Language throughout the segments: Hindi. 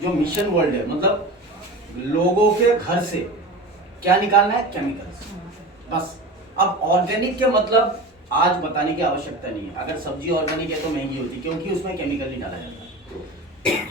जो मिशन वर्ल्ड है, मतलब लोगों के घर से क्या निकालना है, केमिकल्स, बस। अब ऑर्गेनिक के मतलब आज बताने की आवश्यकता नहीं है। अगर सब्जी ऑर्गेनिक है तो महंगी होती है, क्योंकि उसमें केमिकल नहीं डाला जाता।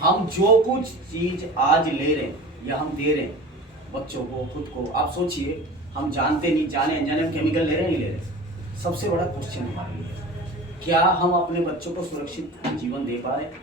हम जो कुछ चीज आज ले रहे हैं या हम दे रहे हैं बच्चों को, खुद को, आप सोचिए, हम जानते नहीं, जाने अनजाने हम केमिकल ले रहे हैं, नहीं ले रहे। सबसे बड़ा क्वेश्चन हमारे लिए क्या हम अपने बच्चों को सुरक्षित जीवन दे पा रहे हैं?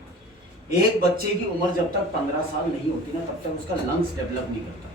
एक बच्चे की उम्र जब तक 15 साल नहीं होती ना, तब तक उसका लंग्स डेवलप नहीं करता।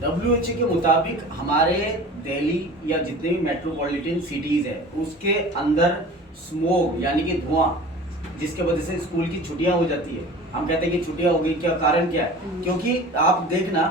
WHO के मुताबिक हमारे दिल्ली या जितने भी मेट्रोपॉलिटन सिटीज है उसके अंदर स्मोक यानी कि धुआं, जिसके वजह से स्कूल की छुट्टियां हो जाती है। हम कहते हैं कि छुट्टियां हो गई, क्या कारण क्या है? क्योंकि आप देखना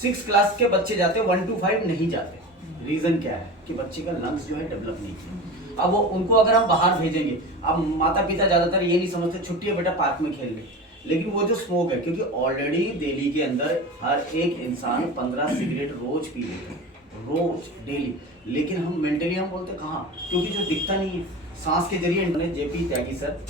6 क्लास के बच्चे जाते हैं, 1 to 5 नहीं जाते। रीजन क्या है कि बच्चे का लंग्स जो है डेवलप नहीं किया। अब वो उनको अगर हम बाहर भेजेंगे, अब माता पिता ज्यादातर ये नहीं समझते छुट्टी है बेटा पार्क में खेल ले, लेकिन वो जो स्मोक है, क्योंकि ऑलरेडी दिल्ली के अंदर हर एक इंसान 15 सिगरेट रोज पी लेते हैं, रोज डेली। लेकिन हम मेंटली हम बोलते कहाँ, क्योंकि जो दिखता नहीं है। सांस के जरिए इन्होंने JP त्यागी सर,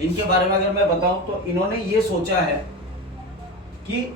इनके बारे में अगर मैं बताऊं तो इन्होंने ये सोचा है कि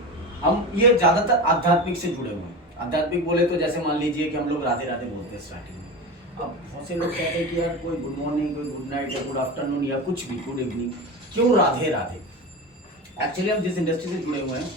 हम ये ज्यादातर आध्यात्मिक से जुड़े हुए हैं। आध्यात्मिक बोले तो जैसे मान लीजिए कि हम लोग राधे राधे बोलते हैं स्टार्टिंग में। अब बहुत से लोग कहते हैं कि यार कोई गुड मॉर्निंग, कोई गुड नाइट या गुड आफ्टरनून या कुछ भी, गुड इवनिंग, क्यों राधे राधे? एक्चुअली हम जिस इंडस्ट्री से जुड़े हुए हैं,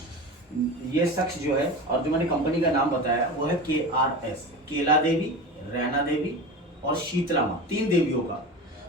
ये शख्स जो है और जो मैंने कंपनी का नाम बताया वो है KRS, केला देवी, रैना देवी और शीतला माँ, 3 देवियों का।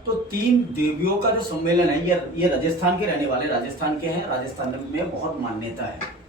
तो 3 देवियों का जो सम्मेलन है, ये राजस्थान के रहने वाले, राजस्थान के हैं, राजस्थान में बहुत मान्यता है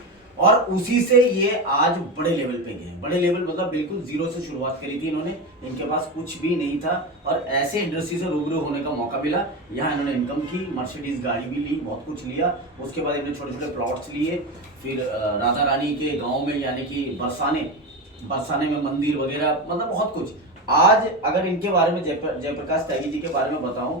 और उसी से ये आज बड़े लेवल पे गए। बड़े लेवल मतलब बिल्कुल जीरो से शुरुआत करी थी इन्होंने, इनके पास कुछ भी नहीं था और ऐसे इंडस्ट्री से रूबरू होने का मौका मिला। यहाँ इन्होंने इनकम की, मर्सिडीज गाड़ी भी ली, बहुत कुछ लिया। उसके बाद इन्होंने छोटे छोटे प्लॉट्स लिए, फिर राधा रानी के गाँव में यानी कि बरसाने में मंदिर वगैरह, मतलब बहुत कुछ। आज अगर इनके बारे में जयप्रकाश त्यागी जी के बारे में बताऊं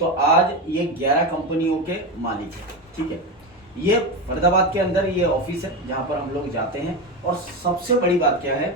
तो आज ये 11 कंपनियों के मालिक है, ठीक है। ये फरीदाबाद के अंदर ये ऑफिस है जहाँ पर हम लोग जाते हैं। और सबसे बड़ी बात क्या है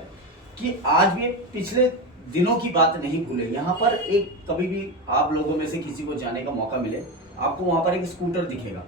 कि आज भी पिछले दिनों की बात नहीं भूले। यहाँ पर एक कभी भी आप लोगों में से किसी को जाने का मौका मिले, आपको वहाँ पर एक स्कूटर दिखेगा,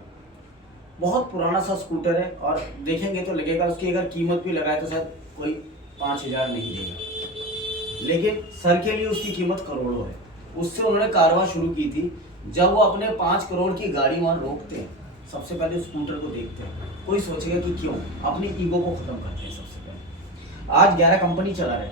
बहुत पुराना सा स्कूटर है और देखेंगे तो लगेगा उसकी अगर कीमत भी लगाए तो शायद कोई 5,000 नहीं देगा, लेकिन सर के लिए उसकी कीमत करोड़ों है। उससे उन्होंने कारवां शुरू की थी। जब वो अपने 5 करोड़ की गाड़ी वहाँ रोकते हैं, सबसे पहले स्कूटर को देखते हैं। कोई सोचेगा कि क्यों? अपनी ईगो को खत्म करते हैं सबसे पहले। आज 11 कंपनी चला रहे,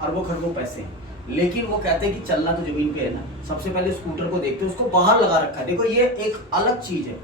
अरबों खरबों पैसे हैं, लेकिन वो कहते हैं कि चलना तो जमीन पे है ना। सबसे पहले स्कूटर को देखते हैं, उसको बाहर लगा रखा है। देखो ये एक अलग चीज है,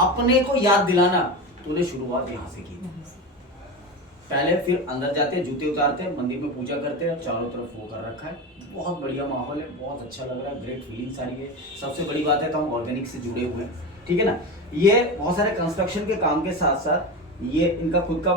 अपने को याद दिलाना, तूने शुरुआत यहाँ से की। पहले फिर अंदर जाते हैं, जूते उतारते हैं, मंदिर में पूजा करते हैं, चारों तरफ वो कर रखा है। बहुत बढ़िया माहौल है, बहुत अच्छा लग रहा है, ग्रेट फीलिंग्स आ रही है। सबसे बड़ी बात है तो हम ऑर्गेनिक से जुड़े हुए हैं, ठीक है ना। ये बहुत सारे कंस्ट्रक्शन के काम के साथ साथ ये इनका खुद का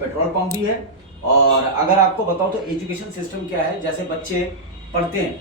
पेट्रोल पंप भी है। और अगर आपको बताओ तो एजुकेशन सिस्टम क्या है, जैसे बच्चे पढ़ते हैं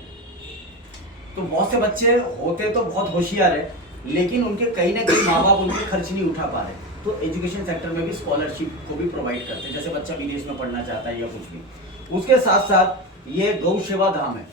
तो बहुत से बच्चे होते तो बहुत होशियार है, लेकिन उनके कहीं ना कहीं माँ बाप उनके खर्च नहीं उठा पा रहे। तो एजुकेशन सेक्टर में भी स्कॉलरशिप को भी प्रोवाइड करते हैं, जैसे बच्चा विदेश में पढ़ना चाहता है या कुछ भी। उसके साथ साथ ये गौ सेवा धाम है।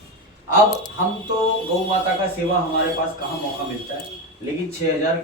अब हम तो गौ माता का सेवा हमारे पास कहाँ मौका मिलता है, लेकिन 6000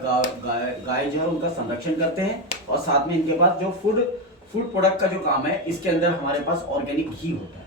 गाय जो है उनका संरक्षण करते हैं। और साथ में इनके पास जो फूड प्रोडक्ट का जो काम है, इसके अंदर हमारे पास ऑर्गेनिक घी होता है।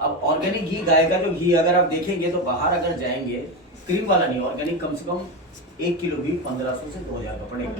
अब ऑर्गेनिक घी, गाय का जो घी अगर आप देखेंगे तो बाहर अगर जाएंगे, क्रीम वाला नहीं, ऑर्गेनिक, कम से कम 1 किलो भी 1500 से 2000 का पड़ेगा।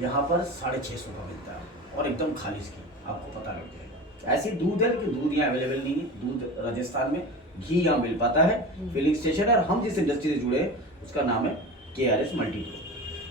यहाँ पर 650 का मिलता है और एकदम खालिश घी, आपको पता लग जाएगा। ऐसी दूध है, लेकिन दूध यहाँ अवेलेबल नहीं है। दूध राजस्थान में, घी यहाँ मिल पाता है फिलिंग स्टेशन। और हम जिस इंडस्ट्री से जुड़े उसका नाम है KRS मल्टीप्रो।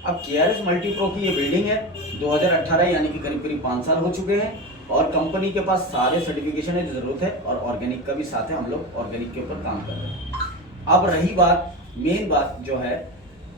अब KRS मल्टीप्रो की ये बिल्डिंग है, 2018 यानी कि करीब करीब 5 साल हो चुके हैं। और कंपनी के पास सारे सर्टिफिकेशन है जो जरूरत है, और ऑर्गेनिक का भी साथ है, हम लोग ऑर्गेनिक के ऊपर काम कर रहे हैं। अब रही बात, मेन बात जो है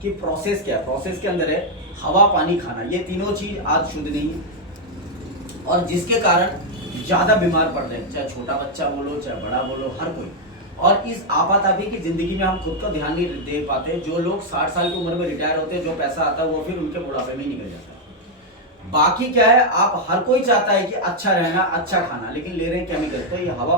कि प्रोसेस क्या है। प्रोसेस के अंदर है हवा, पानी, खाना, ये तीनों चीज आज शुद्ध नहीं है और जिसके कारण ज्यादा बीमार पड़ रहे हैं, चाहे छोटा बच्चा बोलो चाहे बड़ा बोलो, हर कोई। और इस आपातापी की जिंदगी में हम खुद का ध्यान नहीं दे पाते। जो लोग 60 साल की उम्र में रिटायर होते हैं, जो पैसा आता है वो फिर उनके बुढ़ापे में ही निकल जाता है। बाकी क्या है, आप हर कोई चाहता है कि अच्छा रहना, अच्छा खाना, लेकिन ले रहे हैं केमिकल। तो ये हवा,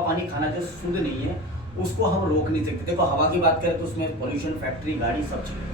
पानी, खाना जो शुद्ध नहीं है उसको हम रोक नहीं सकते। देखो हवा की बात करें तो उसमें पोल्यूशन, फैक्ट्री, गाड़ी, सब चीजें।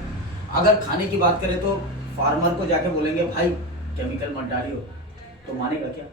अगर खाने की बात करें तो फार्मर को जाके बोलेंगे भाई केमिकल मत डालियो, तो मानेगा क्या?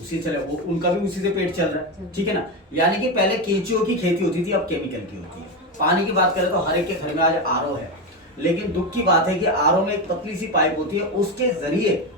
उसी चले, वो उनका भी उसी से पेट चल रहा है, ठीक है ना। यानी कि पहले केंचुओं की खेती होती थी, अब केमिकल की होती है। पानी की बात करें तो हर एक के घर में आज आरओ है, लेकिन दुख की बात है कि आरओ में एक पतली सी पाइप होती है, उसके जरिए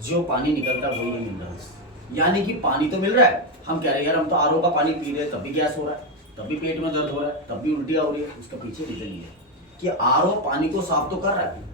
जो पानी निकलता है वही है मिनरल्स। यानी कि पानी तो मिल रहा है, हम कह रहे हैं यार हम तो आरओ का पानी पी रहे हैं, तब भी गैस हो रहा है, तब भी पेट में दर्द हो रहा है, तब भी उल्टियाँ हो रही है। उसका पीछे रीजन ये है कि आरओ पानी को साफ तो कर रहा है,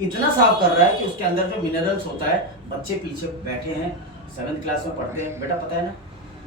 इतना साफ कर रहा है कि उसके अंदर जो मिनरल्स होता है, बच्चे पीछे बैठे हैं 7th क्लास में पढ़ते हैं, बेटा पता है ना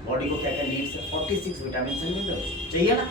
बॉडी को क्या क्या नीड्स है, 46 विटामिन एंड मिनरल्स चाहिए ना।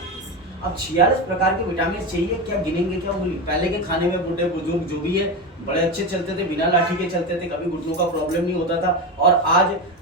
अब 46 प्रकार के विटामिन चाहिए, क्या गिनेंगे क्या उंगली? पहले के खाने में बूढ़े बुजुर्ग जो भी है बड़े अच्छे चलते थे, बिना लाठी के चलते थे, कभी घुटनों का प्रॉब्लम नहीं होता था। और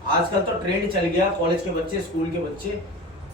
आजकल तो ट्रेंड चल गया, कॉलेज के बच्चे, स्कूल के बच्चे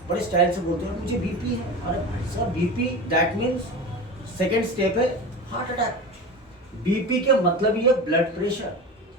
बड़े स्टाइल से बोलते हैं मुझे बीपी है। अरे भाई साहब, BP that means second step है हार्ट अटैक। बीपी के मतलब ये ब्लड प्रेशर,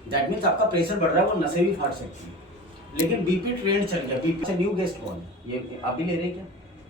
दैट मीन्स आपका प्रेशर बढ़ रहा है, वो नसें भी फाट सकती है। लेकिन बीपी ट्रेंड चल गया। बीपी से न्यू गेस्ट कौन है? ये आप भी ले रहे हैं क्या?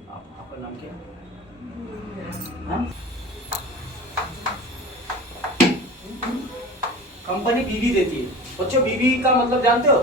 आपका नाम क्या है? कंपनी बीवी देती है बच्चों। बीवी का मतलब जानते हो?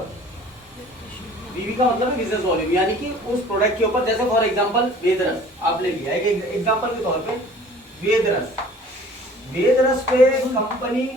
बीवी का मतलब है बिजनेस वॉल्यूम, यानी कि उस प्रोडक्ट के ऊपर, जैसे फॉर एग्जांपल वेदरस आप ले लिया, एक एग्जांपल के तौर पे वेदरस पे कंपनी,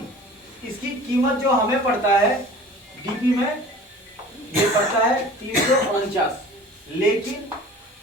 इसकी कीमत जो हमें पड़ता है डीपी में, ये पड़ता है 349, लेकिन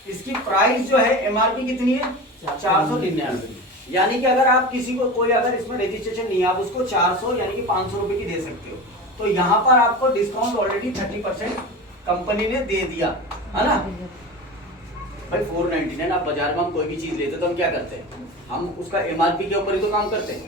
इसकी प्राइस जो है एमआरपी कितनी है? 499। यानी कि अगर आप किसी को, कोई अगर इसमें रजिस्ट्रेशन नहीं है, आप उसको 400 यानी कि 500 रुपए की दे सकते हो। तो यहाँ पर आपको डिस्काउंट ऑलरेडी 30% कंपनी ने दे दिया है ना भाई। 499 आप बाजार में हम कोई भी चीज लेते तो हम क्या करते हैं? हम उसका एमआरपी के ऊपर ही तो काम करते हैं।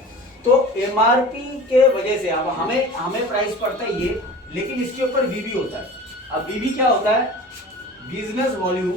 तो एमआरपी के वजह से अब हमें प्राइस पड़ता है ये, लेकिन इसके ऊपर वीवी होता है। अब वीवी क्या होता है? Business volume.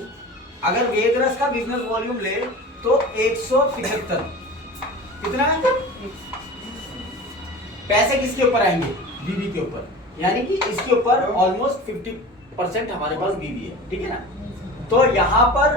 अगर वेदरस का बिजनेस वॉल्यूम ले तो 175, कितना है? पैसे किसके ऊपर आएंगे? वीवी के ऊपर। यानी कि इसके ऊपर ऑलमोस्ट 50% हमारे पास वीवी है, ठीक है ना। तो यहाँ पर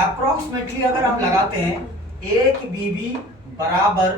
अप्रोक्सीमेटली अगर हम लगाते हैं, एक बीबी बराबर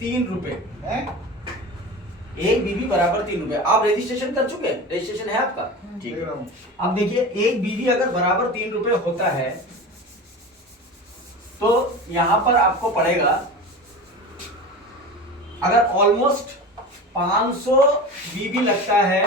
3 रुपए, एक बीबी बराबर 3 रुपए। आप रजिस्ट्रेशन कर चुके हैं? रजिस्ट्रेशन है आपका? ठीक है। अब देखिए, एक बीबी अगर बराबर 3 रुपए होता है तो यहां पर आपको पड़ेगा, अगर ऑलमोस्ट 500 बीबी लगता है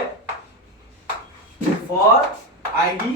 फॉर आईडी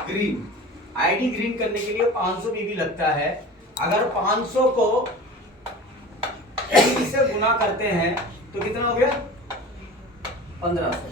ग्रीन करने के लिए 500 बीबी लगता है। अगर 500 को 80 से गुना करते हैं तो कितना हो गया? 1500।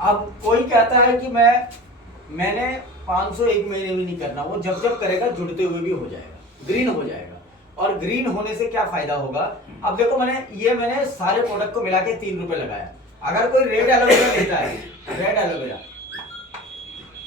अब कोई कहता है कि मैंने 500 एक महीने में नहीं करना, वो जब करेगा जुड़ते हुए भी हो जाएगा, ग्रीन हो जाएगा। और ग्रीन होने से क्या फायदा होगा? अब देखो, मैंने सारे प्रोडक्ट को मिला के 3 रुपए लगाया। अगर कोई रेड एलोवेरा लेता है, रेड एलोवेरा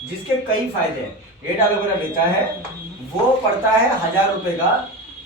जिसके कई फायदे हैं, रेड एलोवेरा लेता है, वो पड़ता है 1000 रुपए का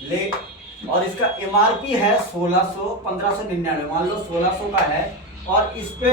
ले, और इसका एमआरपी है 1599, मान लो 1600 का है, और इस पे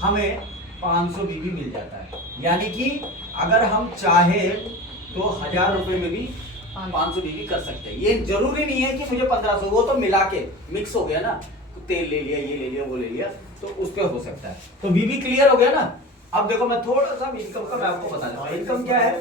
हमें 500 बीबी मिल जाता है। यानी कि अगर हम चाहे तो 1000 रुपए में भी 500 बीबी कर सकते हैं। ये जरूरी नहीं है कि मुझे 1500, वो तो मिला के मिक्स हो गया ना, तो तेल ले लिया, ये ले लिया, वो ले लिया, तो उस पर हो सकता है। तो बीबी क्लियर हो गया ना। अब देखो, मैं थोड़ा सा इनकम का मैं आपको बता दूं। इनकम क्या है?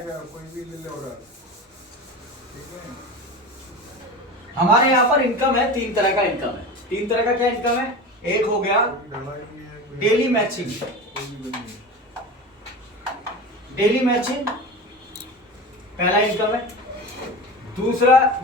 हमारे यहाँ पर इनकम है, 3 तरह का इनकम है। 3 तरह का क्या इनकम है? एक हो गया डेली मैचिंग, पहला इनकम है।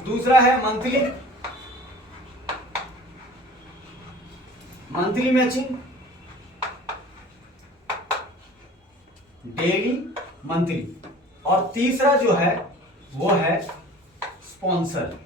दूसरा है मंथली मैचिंग, डेली, मंथली। और तीसरा जो है वो है स्पॉन्सर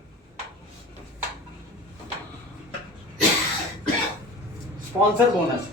बोनस।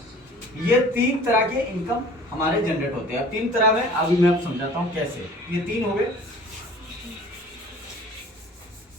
ये 3 तरह के इनकम हमारे जनरेट होते हैं। 3 तरह में अभी मैं आपको समझाता हूं कैसे। ये 3 हो गए,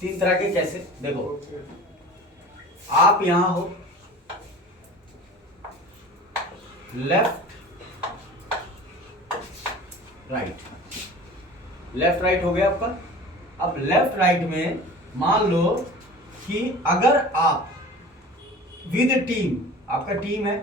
3 तरह के कैसे। देखो, आप यहां हो, लेफ्ट राइट हो गया आपका। अब लेफ्ट राइट में मान लो कि अगर आप विद टीम, आपका टीम है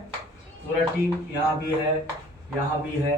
पूरा, टीम यहाँ भी है, यहाँ भी है,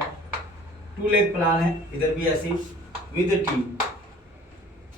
2 लेग प्लान है, इधर भी ऐसे विद टीम।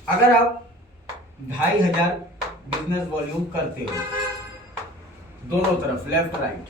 अगर आप 2500 बिजनेस वॉल्यूम करते हो दोनों तरफ लेफ्ट राइट,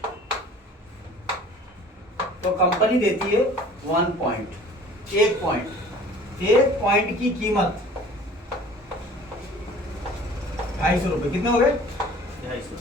तो कंपनी देती है 1 पॉइंट, 1 पॉइंट की कीमत 250 रुपए। कितने हो गए? 250।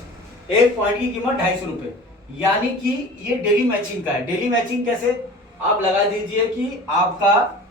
1 पॉइंट की कीमत 250 रुपए, यानी कि ये डेली मैचिंग का है। डेली मैचिंग कैसे? आप लगा दीजिए कि आपका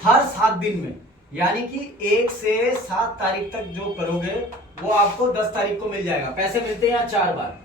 हर 7 दिन में, यानी कि 1 से 7 तारीख तक जो करोगे वो आपको 10 तारीख को मिल जाएगा। पैसे मिलते हैं यहाँ 4 बार,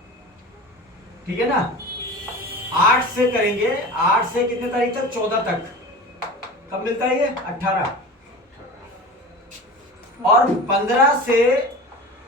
ठीक है ना। 8 से करेंगे, 8 से कितने तारीख तक? 14 तक। कब मिलता है ये? 18। और 15 से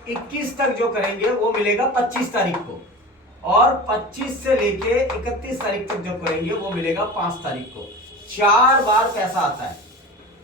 21 तक जो करेंगे वो मिलेगा 25 तारीख को, और 25 से लेके 31 तारीख तक जो करेंगे वो मिलेगा 5 तारीख को। 4 बार पैसा आता है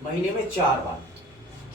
महीने में, 4 बार।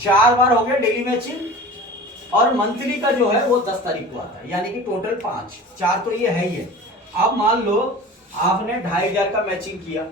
4 बार हो गया डेली मैचिंग, और मंथली का जो है वो 10 तारीख को आता है, यानी कि टोटल 5। 4 तो ये है ही है। अब मान लो आपने 2500 का मैचिंग किया,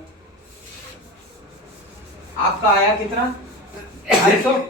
आपका आया कितना? 250।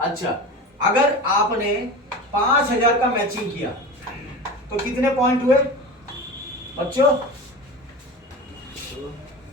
अच्छा, अगर आपने 5000 का मैचिंग किया तो कितने पॉइंट हुए बच्चों?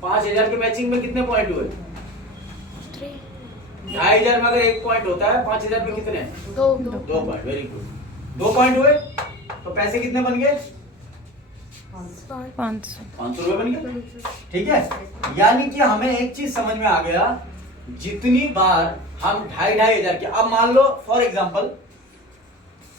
5000 के मैचिंग में कितने पॉइंट हुए? 2500 में अगर 1 पॉइंट होता है, 5000 में कितने? 2 पॉइंट। वेरी गुड, 2 पॉइंट हुए तो पैसे कितने बन गए? 500 रुपए बन गए, ठीक है। यानी कि हमें एक चीज समझ में आ गया, जितनी बार हम 2500 की, अब मान लो फॉर एग्जांपल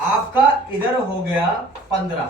आपका इधर हो गया 15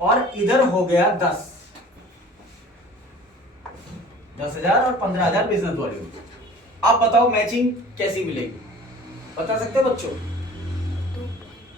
और इधर हो गया 10,000 और 15,000 बिजनेस वॉल्यूम। अब बताओ मैचिंग कैसी मिलेगी, बता सकते हो बच्चों? 2,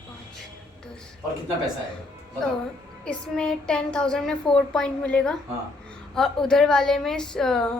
5, 10 और कितना पैसा आएगा बताओ? इसमें 10,000 में 4 पॉइंट मिलेगा। हाँ, और उधर वाले में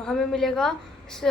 हमें मिलेगा 5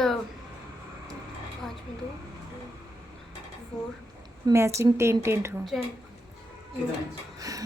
में 2, 4, मैचिंग 10 हो। 10, कितने?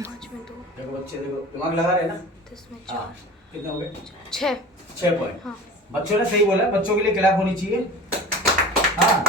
5 में 2, देखो बच्चे, देखो दिमाग लगा रहे हैं ना। 10 में हाँ, 4, कितने हो गए? 6। 6 पॉइंट। हाँ, बच्चों ने सही बोला, बच्चों के लिए क्लैप होनी चाहिए। हाँ,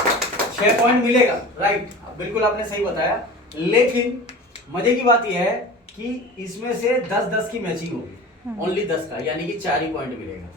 6 पॉइंट मिलेगा, राइट, बिल्कुल आपने सही बताया। लेकिन मजे की बात यह है कि इसमें से 10-10 की मैचिंग होगी, ओनली 10 का, यानी कि 4 ही पॉइंट मिलेगा।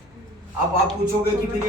अब आप पूछोगे कि फिर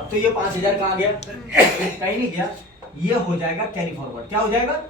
अब तो ये 5000 कहाँ गया? कहीं नहीं गया, ये हो जाएगा कैरी फॉरवर्ड। क्या हो जाएगा?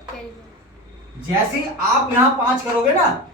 जैसे ही आप यहाँ 5 करोगे ना,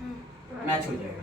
मैच हो जाएगा,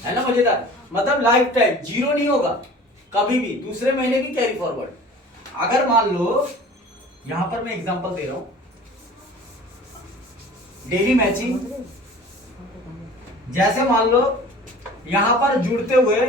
है ना मजेदार। मतलब लाइफ टाइम जीरो नहीं होगा कभी भी, दूसरे महीने की कैरी फॉरवर्ड। अगर मान लो यहां पर मैं एग्जांपल दे रहा हूं, डेली मैचिंग, जैसे मान लो यहां पर जुड़ते हुए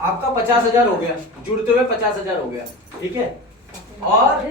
आपका 50,000 हो गया, जुड़ते हुए 50,000 हो गया, ठीक है। और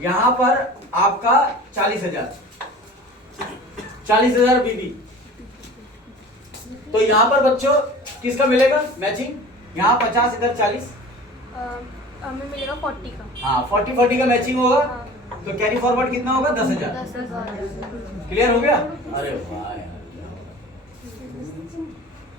यहां पर आपका 40,000 बीबी, तो यहां पर बच्चों किसका मिलेगा मैचिंग? यहाँ 50 इधर 40, हमें मिलेगा 40 का। हाँ 40 का मैचिंग होगा, तो कैरी फॉरवर्ड कितना होगा? 10,000। 10,000। क्लियर हो गया? अरे वाह यार,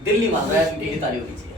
दिल नहीं मान रहा है, उनकी तारीफ होनी चाहिए।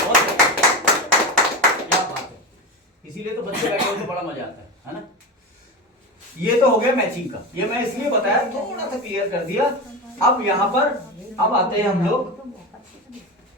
बहुत क्या बात है, इसीलिए तो बच्चे बैठे होते बड़ा मजा आता है ना। ये तो हो गया मैचिंग का, ये मैं इसलिए बताया, थोड़ा सा क्लियर कर दिया। अब यहाँ पर अब आते हैं हम लोग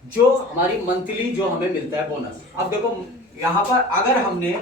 जो हमारी मंथली जो हमें मिलता है बोनस। अब देखो यहाँ पर अगर हमने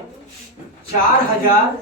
4000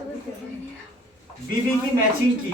बीबी की मैचिंग की,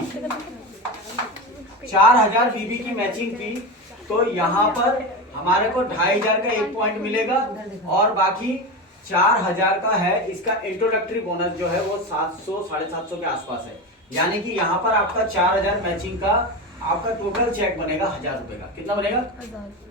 4000 बीबी की मैचिंग की, तो यहाँ पर हमारे को 2500 का 1 पॉइंट मिलेगा, और बाकी 4000 का है। इसका इंट्रोडक्टरी बोनस जो है वो 700 750 के आसपास है, यानी कि यहाँ पर आपका 4000 मैचिंग का आपका टोटल चेक बनेगा 1000 रुपए का। कितना बनेगा?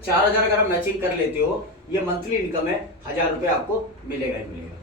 4000 अगर आप मैचिंग कर लेते हो, ये मंथली इनकम है, 1000 रुपए आपको मिलेगा ही मिलेगा।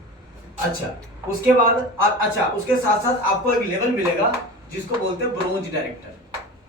अच्छा, उसके बाद अच्छा उसके साथ साथ आपको एक लेवल मिलेगा जिसको बोलते हैं ब्रोंज डायरेक्टर।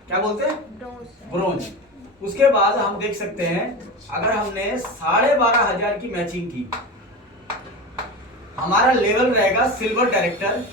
क्या बोलते हैं? ब्रोंज। उसके बाद हम देख सकते हैं अगर हमने 12,500 की मैचिंग की, हमारा लेवल रहेगा सिल्वर डायरेक्टर,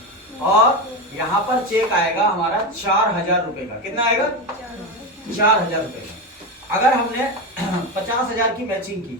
और यहाँ पर चेक आएगा हमारा 4,000 रुपए का। कितना आएगा? 4,000 रुपए का। अगर हमने 50,000 की मैचिंग की,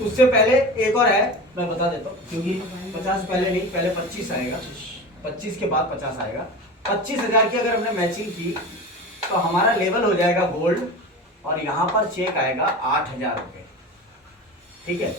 उससे पहले एक और है, मैं बता देता हूँ, क्योंकि 50 पहले नहीं, पहले 25 आएगा, 25 के बाद 50 आएगा। 25,000 की अगर हमने मैचिंग की तो हमारा लेवल हो जाएगा गोल्ड, और यहाँ पर चेक आएगा 8,000 रुपए। ठीक है।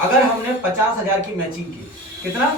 अगर हमने 50,000 की मैचिंग की, कितना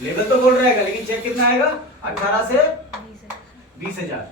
लेवल तो गोल्ड रहेगा, लेकिन चेक कितना आएगा? 18 से 20,000।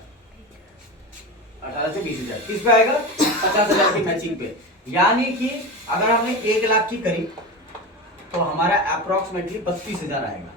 18 से 20,000 किस पे आएगा? 50,000 की मैचिंग पे। यानी कि अगर हमने 1 लाख की करी तो हमारा अप्रोक्सीमेटली 32,000 आएगा।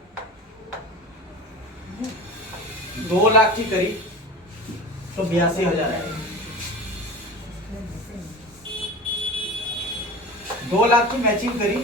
2 लाख की करी तो 82,000 आएगा। 2 लाख की मैचिंग करी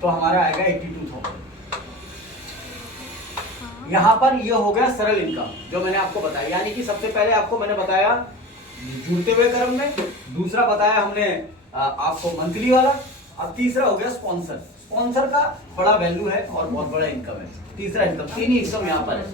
तो हमारा आएगा 82,000। यहाँ पर ये हो गया सरल इनकम जो मैंने आपको बताया। यानी कि सबसे पहले आपको मैंने बताया जुड़ते हुए क्रम में, दूसरा बताया हमने आपको मंथली वाला, अब तीसरा हो गया स्पॉन्सर। स्पॉन्सर का बड़ा वैल्यू है और बहुत बड़ा इनकम है। तीसरा इनकम, 3 ही इनकम यहाँ पर है।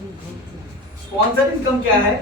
स्पॉन्सर इनकम क्या है?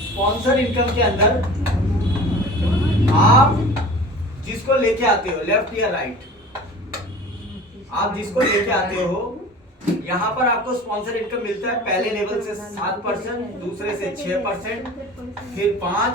स्पॉन्सर इनकम के अंदर आप जिसको लेके आते हो, लेफ्ट या राइट, आप जिसको लेके आते हो, यहाँ पर आपको स्पॉन्सर इनकम मिलता है पहले लेवल से 7%, दूसरे से 6%, फिर 5,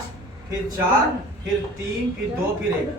फिर 4, फिर 3, फिर 2, फिर 1,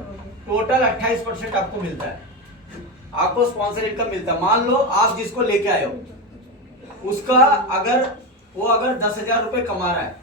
टोटल 28% आपको मिलता है। आपको स्पॉन्सर इनकम मिलता है। मान लो आप जिसको लेके आए हो, उसका अगर 10,000 रुपए कमा रहा है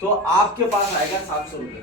तो आपके पास आएगा 700 रुपए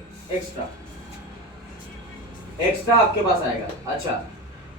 एक्स्ट्रा आपके पास आएगा। अच्छा,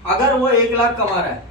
अगर वो 1 लाख कमा रहा है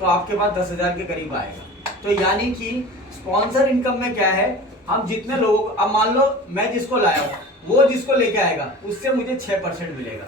तो आपके पास 10,000 के करीब आएगा। तो यानी कि स्पॉन्सर इनकम में क्या है, हम जितने लोगों, अब मान लो मैं जिसको लाया हूं, वो जिसको लेके आएगा उससे मुझे 6% मिलेगा,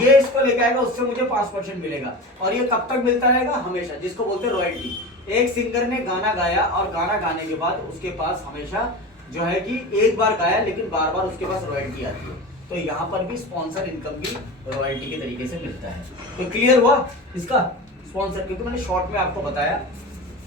ये इसको लेके आएगा उससे मुझे 5% मिलेगा, और ये कब तक मिलता रहेगा? हमेशा, जिसको बोलते हैं रॉयल्टी। एक सिंगर ने गाना गाया और गाना गाने के बाद उसके पास हमेशा जो है कि एक बार गाया लेकिन बार बार उसके पास रॉयल्टी आती है। तो यहाँ पर भी स्पॉन्सर इनकम भी रॉयल्टी के तरीके से मिलता है। तो क्लियर हुआ इसका स्पॉन्सर, क्योंकि मैंने शॉर्ट में आपको बताया।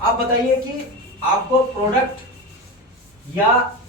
आप बताइए कि आपको प्रोडक्ट या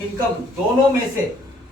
इनकम दोनों में से,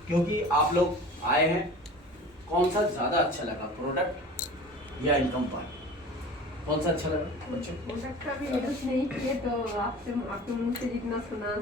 क्योंकि आप लोग आए हैं, कौन सा ज्यादा अच्छा लगा, प्रोडक्ट या इनकम पार्ट? कौन सा अच्छा लगा बच्चों? प्रोडक्ट का भी हेल्प नहीं किए तो आपके मुंह से जितना सुना